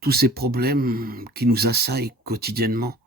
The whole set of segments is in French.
tous ces problèmes qui nous assaillent quotidiennement,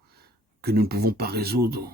que nous ne pouvons pas résoudre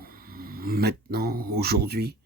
maintenant, aujourd'hui,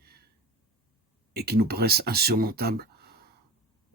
et qui nous paraissent insurmontables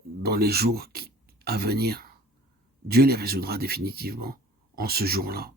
dans les jours à venir, Dieu les résoudra définitivement en ce jour-là.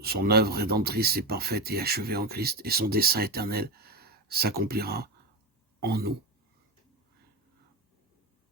Son œuvre rédemptrice est parfaite et achevée en Christ, et son dessein éternel s'accomplira en nous.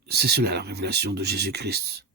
C'est cela la révélation de Jésus-Christ.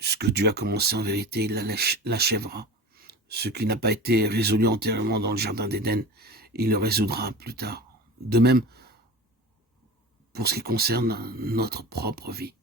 Ce que Dieu a commencé en vérité, il l'achèvera. Ce qui n'a pas été résolu antérieurement dans le jardin d'Éden, il le résoudra plus tard. De même, pour ce qui concerne notre propre vie.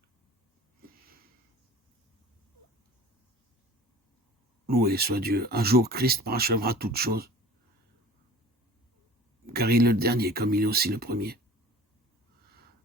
Loué soit Dieu. Un jour, Christ parachèvera toutes choses. Car il est le dernier, comme il est aussi le premier.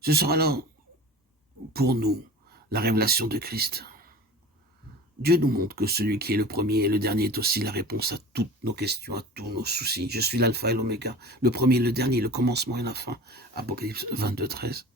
Ce sera alors, pour nous, la révélation de Christ. Dieu nous montre que celui qui est le premier et le dernier est aussi la réponse à toutes nos questions, à tous nos soucis. Je suis l'alpha et l'oméga, le premier et le dernier, le commencement et la fin. Apocalypse 22, 13.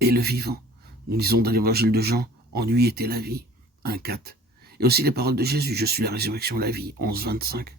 Et le vivant. Nous lisons dans l'évangile de Jean, en lui était la vie, 1, 4. Et aussi les paroles de Jésus, je suis la résurrection, la vie, 11, 25.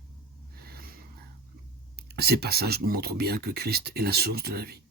Ces passages nous montrent bien que Christ est la source de la vie.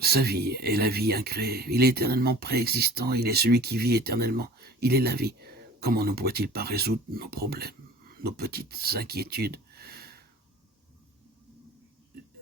Sa vie est la vie incréée. Il est éternellement préexistant, il est celui qui vit éternellement. Il est la vie. Comment ne pourrait-il pas résoudre nos problèmes, nos petites inquiétudes,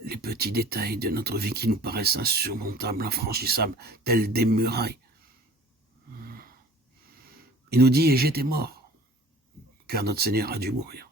les petits détails de notre vie qui nous paraissent insurmontables, infranchissables, tels des murailles? Il nous dit, et j'étais mort, car notre Seigneur a dû mourir.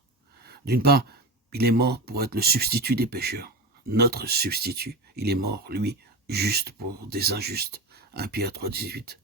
D'une part, il est mort pour être le substitut des pécheurs, notre substitut. Il est mort, lui, juste pour des injustes. 1 Pierre 3, 18.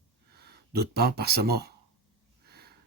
D'autre part, par sa mort,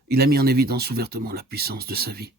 il a mis en évidence ouvertement la puissance de sa vie.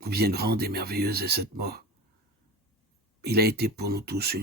Combien grande et merveilleuse est cette mort. Il a été pour nous tous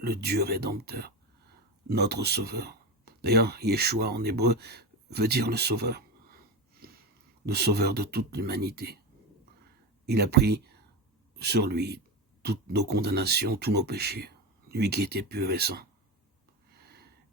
le Dieu rédempteur, notre sauveur. D'ailleurs, Yeshua en hébreu veut dire le sauveur de toute l'humanité. Il a pris sur lui toutes nos condamnations, tous nos péchés, lui qui était pur et saint.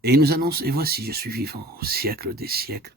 Et il nous annonce, et voici, je suis vivant au siècle des siècles.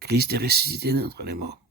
Christ est ressuscité d'entre les morts.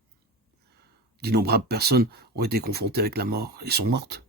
D'innombrables personnes ont été confrontées avec la mort et sont mortes.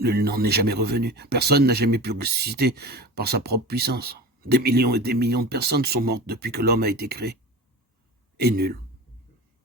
Nul n'en est jamais revenu. Personne n'a jamais pu ressusciter par sa propre puissance. Des millions et des millions de personnes sont mortes depuis que l'homme a été créé. Et nul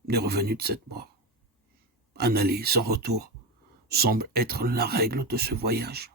n'est revenu de cette mort. Un aller sans retour semble être la règle de ce voyage.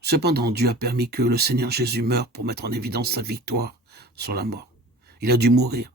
Cependant, Dieu a permis que le Seigneur Jésus meure pour mettre en évidence sa victoire sur la mort. Il a dû mourir,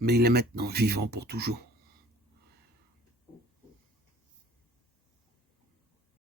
mais il est maintenant vivant pour toujours.